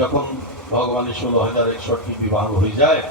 যখন ভগবানের 16,061 বিবাহ হয়ে যায়,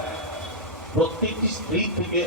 প্রত্যেকটি স্ত্রী থেকে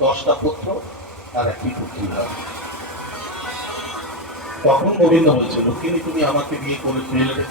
10টা পুত্র আর একটি পুত্রী হয়। তখন গোবিন্দ বলছে, রুক্মিণী তুমি আমাকে বিয়ে করে মেয়েটা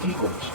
কি করছো?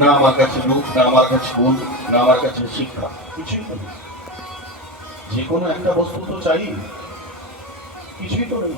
না আমার কাছে রূপ, না আমার কাছে গুণ, না আমার কাছে শিক্ষা, কিছুই তো নেই। যে কোনো একটা বস্তু তো চাই, কিছুই তো নেই।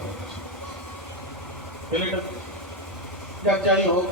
যাই হোক,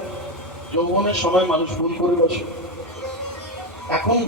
যৌবনের সময় মানুষ ভুল করে বসে। এখন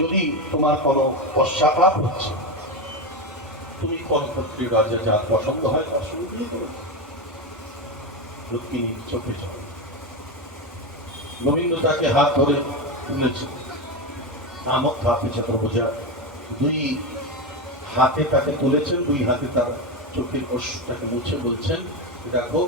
যদি তোমার কোনো পশ্চাতাপ হচ্ছে, তুমি কোন পুত্রী রাজা যা পছন্দ হয় তার সঙ্গে বিয়ে করো। রুক্মিণীর চোখে চলে। গোবিন্দ তাকে হাত ধরে তুলেছে, নামক হাতে চতুর্ভুজা, দুই হাতে তাকে তুলেছেন, দুই হাতে তার চোখের অশ্রুটাকে মুছে বলছেন, দেখো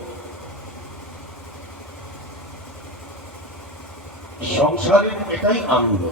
সংসারের এটাই আনন্দ।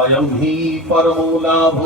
অয়ং হি পরমো লাভ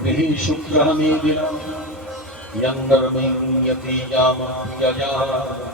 গৃহে শুক্রহমে দিনম ইয়ং নরমে ইয়তে যামা যজা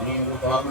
ধীরুভাম।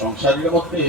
সংসারের মধ্যে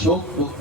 সুখ দুঃখ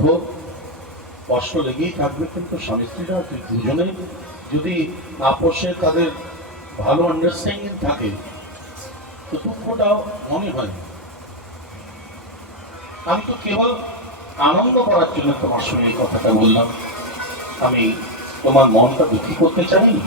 কষ্ট লেগেই থাকবে, কিন্তু স্বামী স্ত্রীরা দুজনেই যদি আপোষে তাদের ভালো আন্ডারস্ট্যান্ডিং থাকে তো দুঃখটাও মনে হয় না। আমি তো কেবল আনন্দ করার জন্য তোমার সঙ্গে এই কথাটা বললাম, আমি তোমার মনটা দুঃখী করতে চাইনি।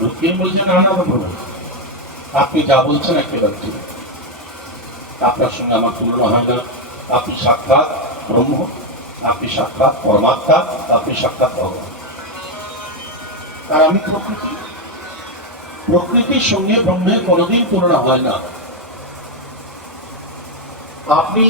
রুক্মিণী বলছেন, না না বাবু, আপনি যা বলছেন একেবারে ঠিক। আপনার সঙ্গে আমার তুলনা হয় না। আপনি সাক্ষাৎ ব্রহ্ম, আপনি সাক্ষাৎ পরমাত্মা, আপনি সাক্ষাৎ ভগবান। আর আমি প্রকৃতি, প্রকৃতির সঙ্গে ব্রহ্মের কোনোদিন তুলনা হয় না। আপনি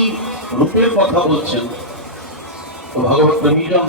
রূপের কথা বলছেন, তো ভগবত প্রেমীজন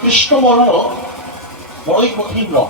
কৃষ্ণ বর্ণ বড়ই কঠিন রং।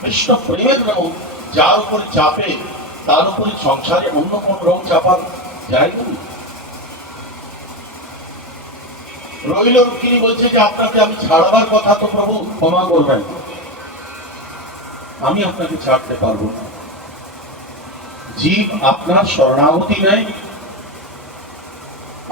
কৃষ্ণ প্রেমের রং যার উপরে চাপে তার উপরে সংসারে অন্য কোন রং চাপার যায় না। রইল রুক্মিণী বলছে যে আপনাকে আমি ছাড়বার কথা, তো প্রভু ক্ষমা করবেন, আমি আপনাকে ছাড়তে পারবো না। জীব আপনার শরণাগতি নেয়,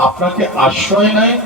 আপনাকে আশ্রয় নেয়,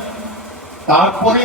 তারপরে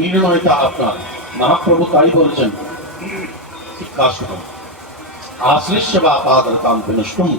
নির্ণয়টা আপনার। মহাপ্রভু তাই বলেছেন, আশ্লিষ্য বা আপাদর কান্তে নষ্টম।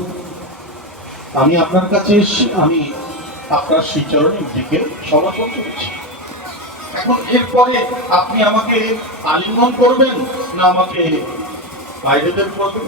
আমি আপনার কাছে এসে আমি আপনার শ্রীচরণের দিকে সমর্পণ করেছি। এখন এরপরে আপনি আমাকে আলিঙ্গন করবেন না আমাকে বাইরেদের করবেন,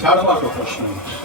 ছাড়বার তো প্রশ্ন হচ্ছে।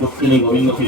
রুক্মিণী গোবিন্দকে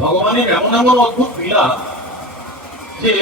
ভগবানের এমন এমন অদ্ভুত লীলা যে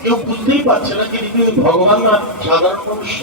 কেউ বুঝতেই পারছে না যে ভগবান না সাধারণ মনুষ্য।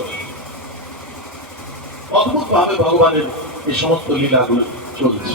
অদ্ভুত ভাবে ভগবানের এই সমস্ত লীলাগুলো চলছে।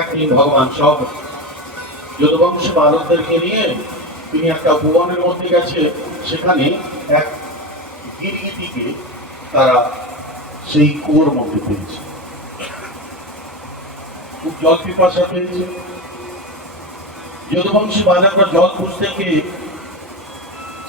একদিন ভগবান সব যদুবংশ বালকদেরকে নিয়ে তিনি একটা ভুবনের মধ্যে গেছে, সেখানে এক গিরগিটিকে তারা সেই কুয়োর মধ্যে পেয়েছে। খুব জল পিপাসা পেয়েছে। যদুবংশী বালকরা জল খুঁজতে গিয়ে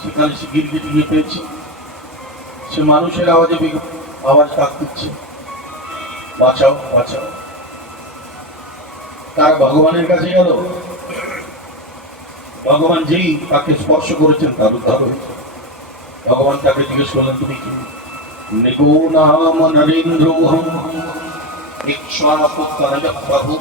সেখানে সে গিরগিটিকে পেয়েছে। সে মানুষের আওয়াজে আওয়াজ ডাক দিচ্ছে, বাঁচাও বাঁচাও। তার ভগবানের কাছে গেল, ভগবান যেই তাকে স্পর্শ করেছেন তার উদ্ধার হয়েছে। ভগবান তাকে জিজ্ঞেস করলেন, তুমি কি? নিগো নাম নরেন্দ্রোহম ইক্ষ্বাকুতনয় প্রভু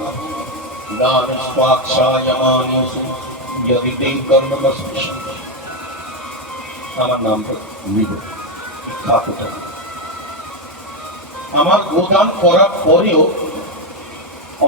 দান স্বাক্ষায়মানেষু যদি তে কর্মমস্পৃশং। আমার নাম নিগো, ইক্ষ্বাকুতনয়। আমার গোদান করার পরেও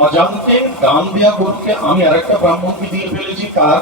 অজান্তে দান দেওয়া করতে আমি আরেকটা ব্রাহ্মণকে দিয়ে ফেলেছি, তার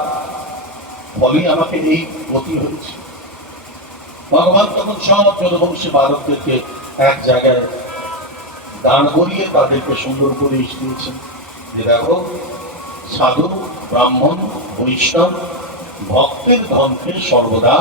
ফলে আমাকে এই গতি হয়েছে। ভগবান তখন সব যদুবংশী বালকদেরকে এক জায়গায় দান করিয়ে তাদেরকে সুন্দর করে দিয়েছেন যে দেখো, সাধু ব্রাহ্মণ বৈষ্ণব ভক্তের ধনকে সর্বদা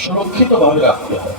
সুরক্ষিত ভাবে রাখতে হয়,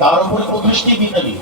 তার উপরে প্রতিষ্ঠি দিতে নেই।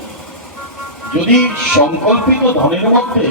যদি সংকল্পিত ধনের মধ্যে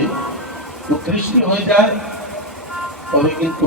উৎকৃষ্টি হয়ে যায়, তবে কিন্তু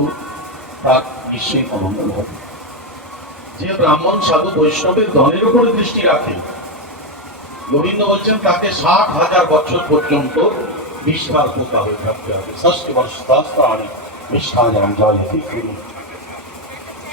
তার নিশ্চয়ই অমঙ্গল হবে। যে ব্রাহ্মণ সাধু বৈষ্ণবের ধনের উপরে দৃষ্টি রাখে, গোবিন্দ বলছেন তাকে 60,000 বছর পর্যন্ত নিষ্ঠার পোকা হয়ে থাকতে হবে। ষষ্ঠ বর্ষ সহস্রাণী নিষ্ঠা জয়তি গুরু,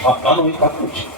সাবধান হয়ে থাকতে উচিত।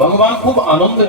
ভগবান খুব আনন্দে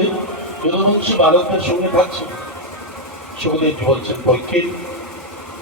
যদুবংশী বালকদের সঙ্গে থাকছেন। সুখদেব বলছেন পরীক্ষিত,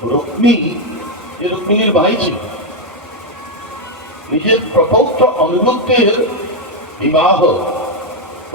রুক্মিণী যে রুক্মিণীর ভাই ছিল, নিজের প্রপৌত্র অনিরুদ্ধের বিবাহ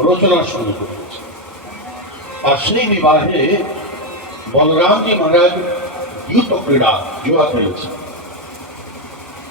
রচনার সঙ্গে করেছে। আর সেই বিবাহে বলরামজি মহারাজ দ্যুত ক্রীড়া জুয়া খেলেছে।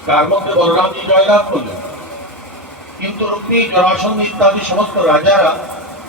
তার মধ্যে বলরামজি জয়লাভ করলেন, কিন্তু রুক্মিণী, জরাসন্ধ ইত্যাদি সমস্ত রাজারা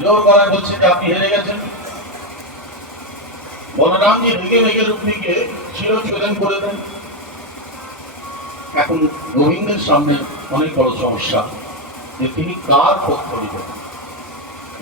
জোর গলায় বলছে যে আপনি হেরে গেছেন। বলরামজি রেগে রেগে রুক্মিণীকে শিরচ্ছেদন করে দেন। এখন গোবিন্দের সামনে অনেক বড় সমস্যা যে তিনি কার পক্ষ নেবেন,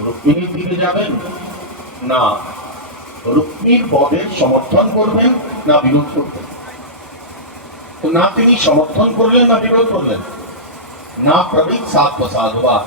রুক্মিণীর দিকে যাবেন না রুক্মিণীর বধের সমর্থন করবেন না বিরোধ করবেন। তো না তিনি সমর্থন করলেন না বিরোধ করলেন, না প্রবীণ সাধু সাধুবা,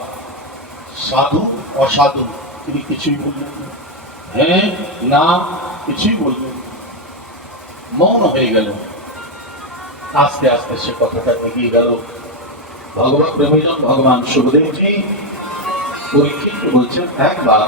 সাধু অসাধু তিনি কিছুই বললেন না, হ্যাঁ না কিছুই বললেন, মৌন হয়ে গেলেন। আস্তে আস্তে সে কথাটা এগিয়ে গেল। ভগবত প্রেমীজন ভগবান সুখদেবজি পরীক্ষিত বলছেন, একবার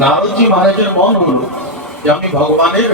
নারদজি মহারাজের মন হলো যে আমি ভগবানের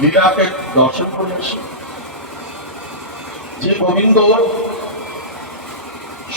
লীলাকে দর্শন করে আসি। যে গোবিন্দ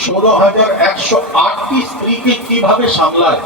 16,108টি স্ত্রীকে কিভাবে সামলায়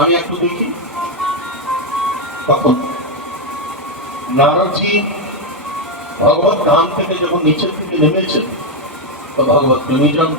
আমি একটু দেখি। তখন নারদজি ভগবত ধাম থেকে যখন নিচের থেকে নেমেছেন, তো ভগবত প্রেমীজন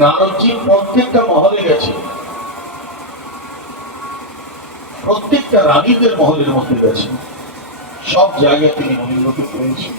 নারদজি প্রত্যেকটা মহলে গেছে, প্রত্যেকটা রানীদের মহলের মধ্যে গেছে, সব জায়গায় তিনি গোবিন্দকে পেয়েছেন।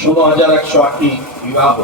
16,108টি বিবাহ,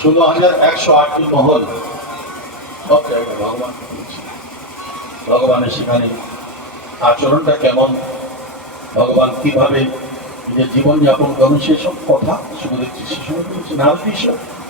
16,108টি মহল, সব জায়গায় ভগবানকে পেয়েছে। ভগবানের সেখানে আচরণটা কেমন, ভগবান কিভাবে নিজের জীবনযাপন করেন, সেসব কথা সুখদেবজি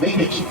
দেখেছি।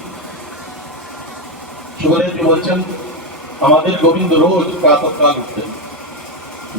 সুখদেবজি বলছেন আমাদের গোবিন্দ রোজ প্রাতঃকাল উঠতেন,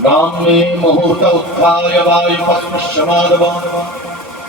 গ্রামে মুহূর্ত উত্থায় বায়ু পশ্চিমাদব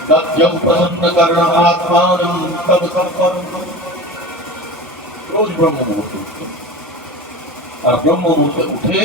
দজ্জং প্রসন্ন কর্ণ আত্মানম তব তৎপরম। রোজ ব্রহ্ম মুহূর্তে উঠতেন, আর ব্রহ্ম মুহূর্তে উঠে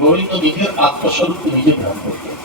গোবিন্দ নিজের আত্মস্বরূপকে নিজে ধ্যান করতেন।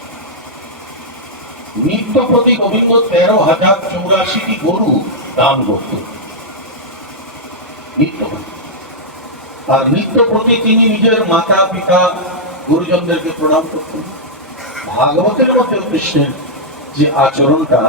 নিত্য প্রতি গোবিন্দ 13,084টি গরু দান করতেন নিত্য, আর নিত্য প্রতি তিনি নিজের মাতা পিতা গুরুজনদেরকে প্রণাম করতেন। ভাগবতের মধ্যে কৃষ্ণের যে আচরণটা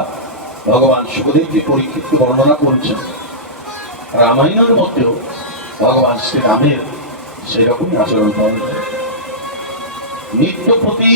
ভগবান সুখদেবজি পরীক্ষিতকে বর্ণনা করেছেন, রামায়ণের মধ্যেও ভগবান শ্রীরামের সেরকমই আচরণ পাওয়া যায়। নিত্য প্রতি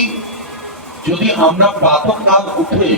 যদি আমরা প্রাতঃকাল উঠে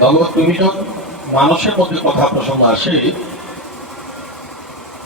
ভগবত প্রেমীজন মানুষের মধ্যে কথা প্রসঙ্গ আসে,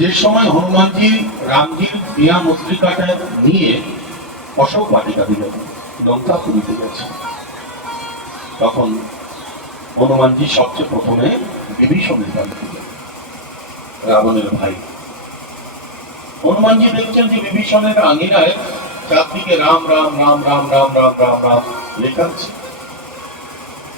যে সময় হনুমানজি রামজির দিয়া মুদ্রিকাটা নিয়ে অশোক বাটিকা দিলেন, লঙ্কা পুরীতে গেছে, তখন হনুমানজি সবচেয়ে প্রথমে বিভীষণের কাছে দিলেন, রাবণের ভাই। হনুমানজি দেখছেন যে বিভীষণের আঙিনায় চারদিকে রাম রাম রাম রাম রাম রাম রাম রাম লেখা আছে।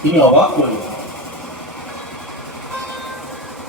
তিনি অবাক হলেন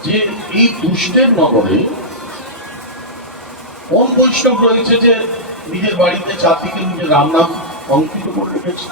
যে এই দুষ্টের নগরে কোন বৈষ্ণব রয়েছে যে নিজের বাড়িতে চারদিকে নিজের রাম নাম অঙ্কিত করে রেখেছে।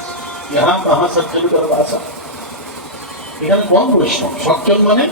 ইহা কাহা সজ্জন করবাসা, এখানে কোন বৈষ্ণব? সজ্জন মানে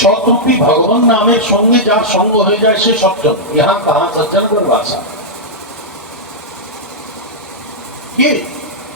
সতরূপী ভগবান নামের সঙ্গে যার সঙ্গ হয়ে যায় সে সজ্জন। ইহা কাহা সজ্জন করবাসা, কে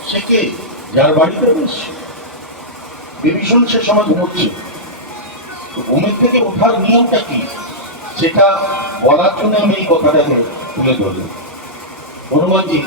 সে? কে? যার বাড়িতে রয়েছে। বিভীষণ সে সময় ঘুমোচ্ছে, ঘুমের থেকে ওঠার নিয়মটা কি সেটা বলার জন্য আমি এই কথাটাকে তুলে ধরলাম। হনুমানজি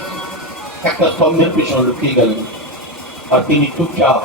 একটা স্তম্ভের পেছনে লুকিয়ে গেলেন, আর তিনি চুপচাপ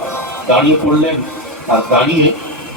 দাঁড়িয়ে পড়লেন, আর দাঁড়িয়ে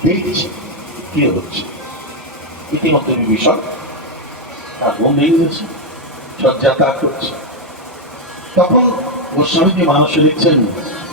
দেখছে কি হচ্ছে। ইতিমধ্যে বিভীষণ তার ঘুম ভেঙে গেছে, শয্যা ত্যাগ করছে। তখন গোস্বামীজি মানুষে লিখছেন রাম রাম তেহি সুমিরন कीना राम राम तेहि सुमिरन कीना राम राम तेहि सुमिरन कीना राम राम तेहि सुमिरन कीना हृदय हर्ष कपि सजन जीना हृदय हर्ष कपि सजन जीना हृदय हर्ष कपि सजन जीना हृदय हर्ष कपि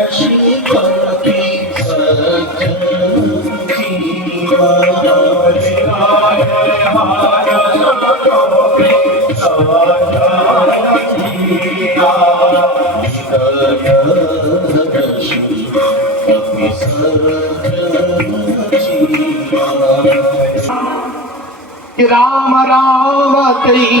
राम राम तेहि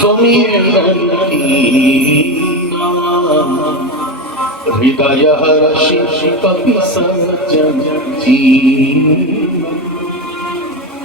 सुमिरन कीना हृदय हर्ष कपि सजन जीना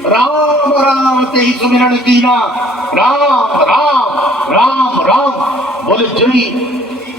राम राम तेहि सुमिरन कीना राम राम राम राम বলে যেই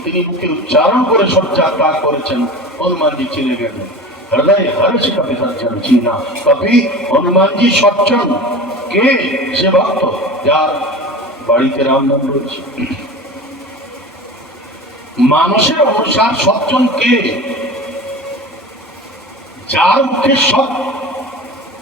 তিনি মুখে উচ্চারণ করে শয্যা ত্যাগ করেছেন হনুমানজি চলে গেলেন হৃদয় হর্ষ কপি সজ্জন চিনা কবি হনুমানজি সজ্জন কে সে ভক্ত যার বাড়িতে রাম নাম রয়েছে মানুষের অনুসার সজ্জন কে যার মুখে সৎ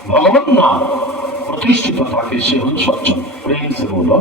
ভগবান নাম প্রতিষ্ঠিত থাকে সে হল সজ্জন প্রেম সে বলো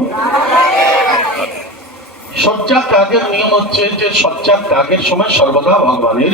শয্যা ত্যাগের নিয়ম হচ্ছে যে শয্যা ত্যাগের সময় সর্বদা ভগবানের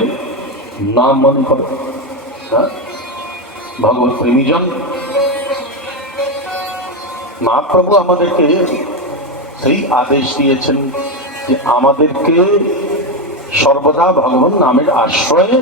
নাম মনে করো ভগবত প্রেমীজন মহাপ্রভু আমাদেরকে সেই আদেশ দিয়েছেন যে আমাদেরকে সর্বদা ভগবান নামের আশ্রয়ে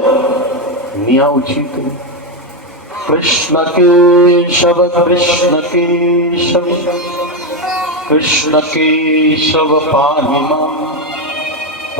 নেওয়া উচিত কৃষ্ণ কেশব কৃষ্ণ কেশব कृष्ण केशव पाहि मां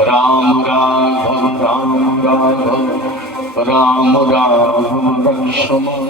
राम राघव राम राघव राम राघव रक्ष मां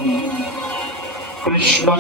कृष्ण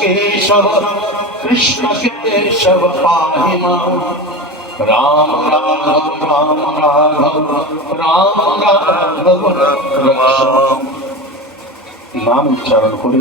केशव कृष्ण केशव पाहि मां राम राघव राम राघव राम राघव रक्ष नाम उच्चारण करे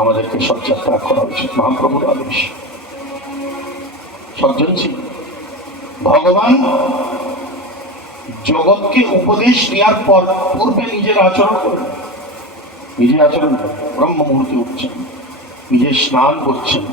আমাদেরকে শয্যা ত্যাগ করা উচিত মহাপ্রভুর আদেশ সজ্জনশীল ভগবান জগৎকে উপদেশ দেওয়ার পর পূর্বে নিজের আচরণ করেন ব্রহ্ম মুহূর্তে উঠছেন নিজে স্নান করছেন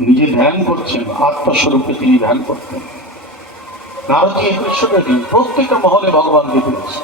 নিজে ধ্যান করছেন আত্মস্বরূপে তিনি ধ্যান করতেন নারদজি ঈশ্বরের দিন প্রত্যেকটা মহলে ভগবানকে পেয়েছে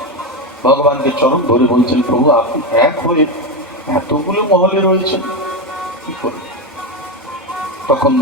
ভগবানকে চরণ ধরে বলছেন প্রভু আপনি এক হয়ে এতগুলো মহলে রয়েছেন কি করে তখন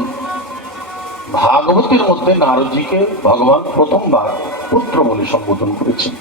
ভাগবতের মধ্যে নারদজিকে ভগবান প্রথমবার পুত্র বলে সম্বোধন করেছেন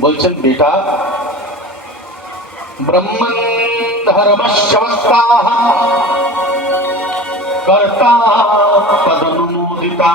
বলছেন বেটা ব্রহ্মণ ধর্মশ্বস্তাঃ কর্তা তদনুমোদিতা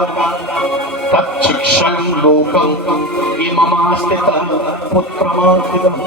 তচ্ছিক্ষণ লোকং ইমমাস্তিতঃ পুত্রমার্থিতঃ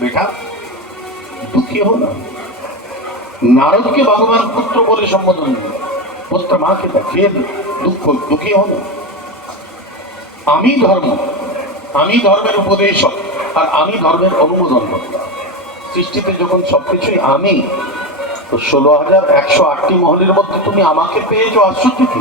বেটা দুঃখী হো না নারদকে ভগবান পুত্র বলে সম্বোধন পুত্র মাকে ফের দুঃখী হো না আমি ধর্মের উপদেশক আর আমি ধর্মের অনুমোদন করতাম সৃষ্টিতে যখন সবকিছুই আমি তো 16,108টি মহলের মধ্যে তুমি আমাকে পেয়েছো আশ্চর্য কি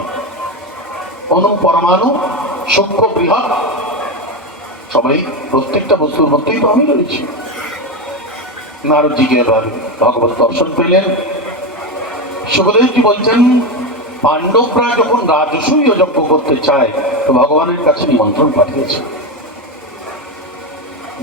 অনু পরমাণু সূক্ষ্ম বৃহৎ সবাই প্রত্যেকটা বস্তুর মধ্যেই তো আমি রয়েছি নারদজিকে এবার ভগবত দর্শন পেলেন সুখদেবজি বলছেন পাণ্ডবরা যখন রাজসূয় যজ্ঞ করতে চায় তো ভগবানের কাছে নিমন্ত্রণ পাঠিয়েছে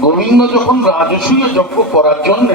গোবিন্দ যখন রাজসূয় যজ্ঞ করার জন্য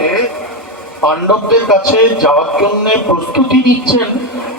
পাণ্ডবদের কাছে যাওয়ার জন্য প্রস্তুতি নিচ্ছেন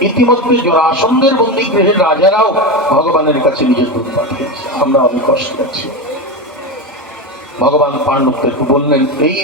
ইতিমধ্যে জরাসন্ধের বন্দী গৃহের রাজারাও ভগবানের কাছে নিজের দূত পাঠিয়েছে আমরা অনেক কষ্টে আছি ভগবান পাণ্ডবদেরকে বললেন এই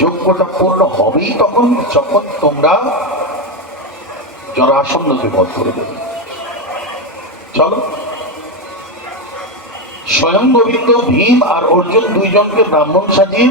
যজ্ঞটা পূর্ণ হবেই তখন যখন তোমরা জরাসন্ধকে বধ করে দেবে। চলো। স্বয়ং গোবিন্দ, ভীম আর অর্জুন দুইজনকে ব্রাহ্মণ সাজিয়ে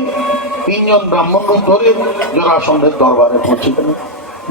3 জন ব্রাহ্মণ রূপ ধরে জরাসন্ধের দরবারে পৌঁছে গেলেন।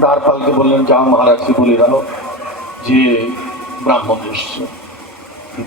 দ্বারপালকে বললেন, যাও মহারাজকে বলে গেল যে ব্রাহ্মণ এসছে।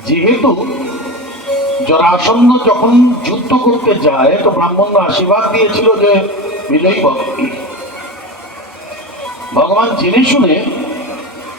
যেহেতু জরাসন্ধ যখন যুদ্ধ করতে যায় তো ব্রাহ্মণরা আশীর্বাদ দিয়েছিল যে বিজয়ী ভক্তি। ভগবান জেনে শুনে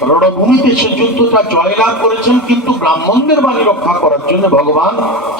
রণভূমিতে সে যুদ্ধটা জয়লাভ করেছেন, কিন্তু ব্রাহ্মণদের বাণী রক্ষা করার জন্য ভগবান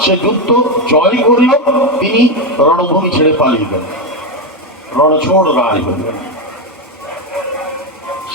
সে যুদ্ধ জয় করেও তিনি রণভূমি ছেড়ে পালিয়ে গেলেন, রণছোড় রায় হলেন।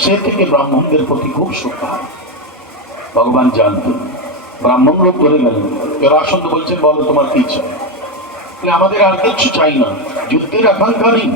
সে থেকে ব্রাহ্মণদের প্রতি খুব শ্রদ্ধা ভগবান জানতেন। ব্রাহ্মণ লোক ধরে গেলেন। জরাসন্ধ বলছেন, বলো তোমার কি চাই? আমাদের আর কিছু চাই না, যুদ্ধের আকাঙ্ক্ষা নেই,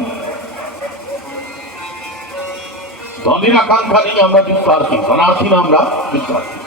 ধনের আকাঙ্ক্ষা নেই, আমরা যুদ্ধার্থী, ধনার্থী না, আমরা যুদ্ধার্থী।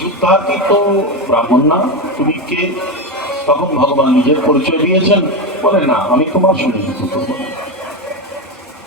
যুদ্ধার্থী তো ব্রাহ্মণ না, তুমি কে? তখন ভগবান নিজের পরিচয় দিয়েছেন, বলে না, আমি তোমার সঙ্গে যুদ্ধ করব না।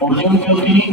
অর্জুনকেও তিনি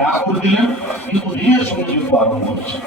না করে দিলেন, কিন্তু ভীমের সঙ্গে যুদ্ধ আরম্ভ করেছেন।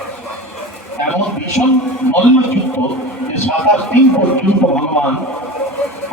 এমন ভীষণ মল্ল যুদ্ধ যে 27 দিন পর্যন্ত ভগবান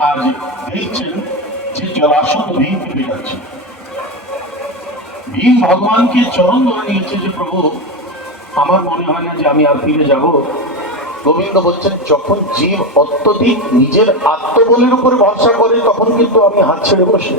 আজ দেখছেন যে জরাসন্ধ ভীমকে পেটাচ্ছে। ভীম ভগবানকে চরণ ধরে নিয়েছে যে প্রভু, আমার মনে হয় না যে আমি আর ফিরে যাব। গোবিন্দ বলছেন, যখন জীব অত্যধিক নিজের আত্মবলের উপরে ভরসা করে তখন কিন্তু আমি হাত ছেড়ে বসে।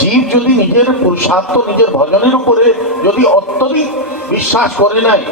জীব যদি নিজের পুরুষার্থ, নিজের ভজনের উপরে যদি অত্যধিক বিশ্বাস করে নাই,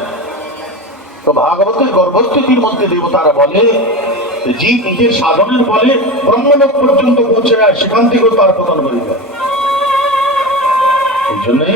তো ভাগবতের গর্ভস্থিতির মধ্যে দেবতারা বলে জীব নিজের সাধনের ফলে ব্রহ্মলোক পর্যন্ত পৌঁছে যায়, সেখান থেকেও তার পতন হয়ে যায়। এই জন্যে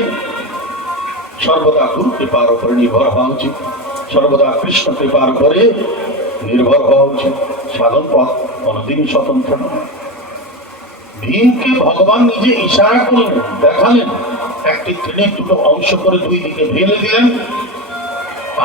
সর্বদা গুরু কৃপার উপরে নির্ভর হওয়া উচিত, সর্বদা কৃষ্ণ কৃপার উপরে নির্ভর হওয়া উচিত। সাধন পথ কোনদিনই স্বতন্ত্র নয়। ভীমকে ভগবান নিজে ইশারা করলেন, দেখালেন, একটি ট্রেনের দুটো অংশ করে দুই দিকে ভেঙে দিলেন।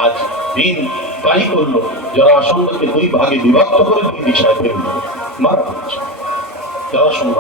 আজ ভীম তাই করলো, জরাসন্ধকে 2 ভাগে বিভক্ত করে 2 দিশায় ফেলে দিল, মারা হচ্ছে জরাসন্ধ।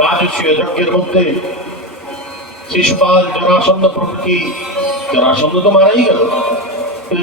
রাজস্বীয় যজ্ঞের মধ্যে শিশুপাল, জরাসন্ধ প্রভৃতি, জরাসন্ধ তো মারাই গেল,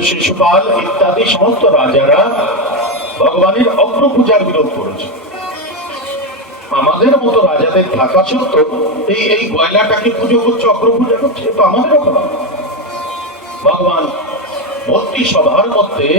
শিশুপাল ইত্যাদি সমস্ত রাজারা ভগবানের অগ্রপূজার বিরোধ করেছে। আমাদের মতো রাজাদের থাকা সত্ত্বেও এই গয়লাটাকে পুজো করছে, অগ্রপূজা করছে, তো আমাদেরও করা। ভগবান ভক্তি সভার মধ্যে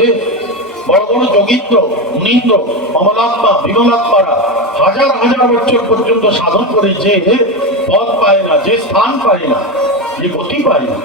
বড় বড় যোগীন্দ্র, মুনীন্দ্র, অমলাত্মা, বিমলাত্মারা হাজার হাজার বছর পর্যন্ত সাধন করে যে পদ পায় না, যে স্থান পায় না, যে গতি পায় না,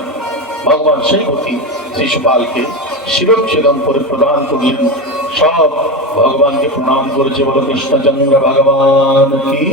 ভগবান সেই গতি শিশুপালকে শিরচ্ছেদন করে প্রদান করলেন। সব ভগবানকে প্রণাম করেছে, বলো কৃষ্ণচন্দ্র ভগবান কি।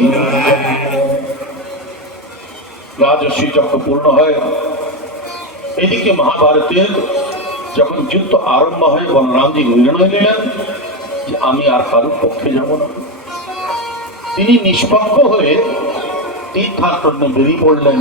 রাজস্বী যজ্ঞ পূর্ণ হয়। এদিকে মহাভারতের যখন যুদ্ধ আরম্ভ হয়, বলরামজি নির্ণয় নিলেন যে আমি আর কারোর পক্ষে যাব না। তিনি নিষ্পক্ষ হয়ে তীর্থাটনে বেরিয়ে পড়লেন।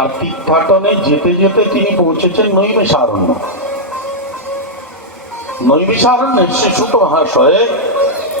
আর তীর্থাটনে যেতে যেতে তিনি পৌঁছেছেন নৈমিষারণ্য। নৈমিষারণ্যে শ্রী সুত মহাশয়ে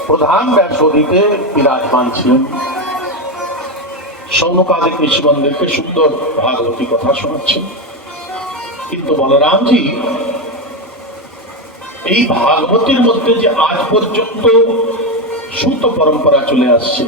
প্রধান ব্যাসগদিতে বিরাজমান ছিলেন। সৌনকাদিক ঋষিগণদেরকে সুন্দর ভাগবতী কথা শোনাচ্ছেন। কিন্তু বলরামজি এই ভাগবতীর মধ্যে যে আজ পর্যন্ত সুত পরম্পরা চলে আসছে,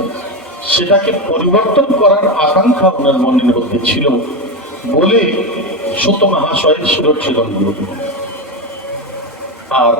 সেটাকে পরিবর্তন করার আকাঙ্ক্ষা ওনার মনের মধ্যে ছিল বলে সুত মহাশয়ের শিরচ্ছেদন করলেন। আর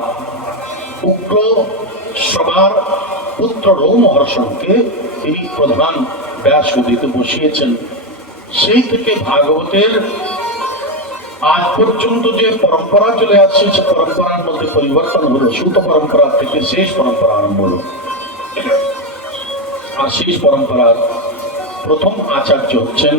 উগ্র সবার পুত্র রৌমহর্ষণকে তিনি প্রধান ব্যাসগদিতে বসিয়েছেন। সেই থেকে ভাগবতের আজ পর্যন্ত যে পরম্পরা চলে আসছে, সে পরম্পরার মধ্যে পরিবর্তন হলো। সুত পরম্পরা থেকে শেষ পরম্পরা আরম্ভ হলো। আর শেষ পরম্পরার প্রথম আচার্য হচ্ছেন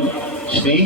শ্রী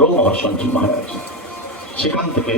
রৌমহর্ষণজি মহারাজ। সেখান থেকে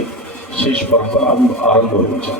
শেষ পরম্পরা আরম্ভ হয়েছে।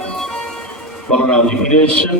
বলরামজি ফিরে এসেছেন।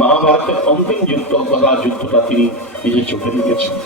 মহাভারতের অন্তিম যুদ্ধ, গদা যুদ্ধটা তিনি নিজে চোখে দেখেছেন।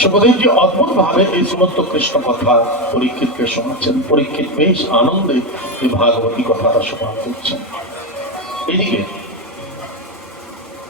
সুখদেবজি অদ্ভুত ভাবে এই সমস্ত কৃষ্ণ কথা পরীক্ষিতকে শোনাচ্ছেন। পরীক্ষিত বেশ আনন্দে এই ভাগবতী কথাটা শোনা করছেন। এদিকে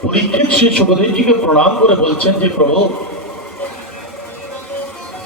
পরীক্ষিত সে সুখদেবজিকে প্রণাম করে বলছেন যে প্রভু,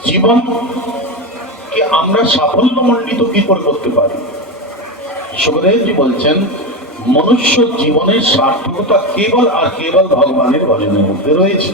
জীবনকে আমরা সাফল্যমণ্ডিত কি করে করতে পারি? সুখদেবজি বলছেন, মনুষ্য জীবনের সার্থকতা কেবল আর কেবল ভগবানের ভজনের মধ্যে রয়েছে।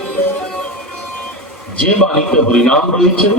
যে বাণীতে হরিনাম রয়েছে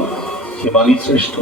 সে বাণী শ্রেষ্ঠ।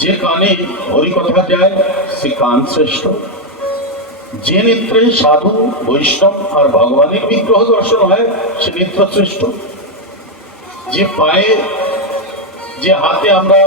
যে কানে হরিকথা যায় সে কান শ্রেষ্ঠ। যে নেত্রে সাধু বৈষ্ণব আর ভগবানের বিগ্রহ দর্শন হয় সে নেত্র শ্রেষ্ঠ। যে পায়ে যে হাতে আমরা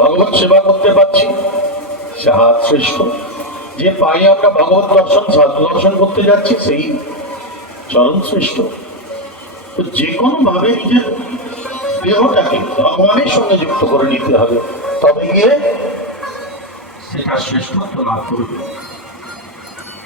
ভগবত সেবা করতে পারছি সে হাত শ্রেষ্ঠ। যে পায়ে আমরা ভগবত দর্শন সাধু দর্শন করতে যাচ্ছি সেই চরণ শ্রেষ্ঠ। তো যে কোনো ভাবে নিজের দেহটাকে ভগবানের সঙ্গে যুক্ত করে নিতে হবে, তবে গিয়ে সেটা শ্রেষ্ঠত্ব লাভ করবে।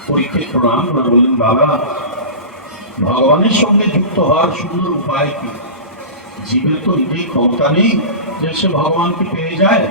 পরীক্ষিত প্রণাম করে বললেন, বাবা, ভগবানের সঙ্গে যুক্ত হওয়ার সুন্দর উপায় কি? জীবের তো নিজেই ক্ষমতা নেই যে সে ভগবানকে পেয়ে যায়।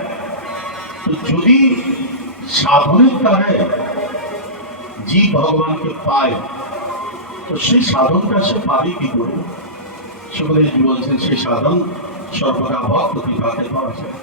তো যদি সাধনের দ্বারা জীব ভগবানকে পায়, তো সেই সাধনটা সে পাবে কি করে? সুখদেবজি বলছেন, সে সাধন সর্বদা ভক্ত কৃপাতে পাওয়া যায়।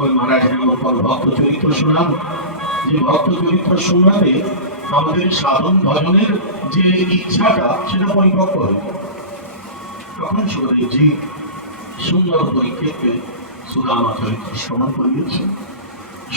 ওই মহারাজের উপর ভক্ত চরিত্র শোনান, যে ভক্ত চরিত্র শোনাতে আমাদের সাধন ভজনের যে ইচ্ছাটা সেটা পরিপক্ক হয়ে যায়। তখন সুখদেবজি সুন্দর পরীক্ষিতকে সুদামা চরিত্র শ্রবণ করিয়েছেন।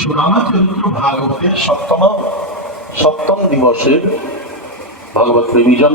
সুদামা চরিত্র ভাগবতের সপ্তম দিবসের ভগবত রিভিজন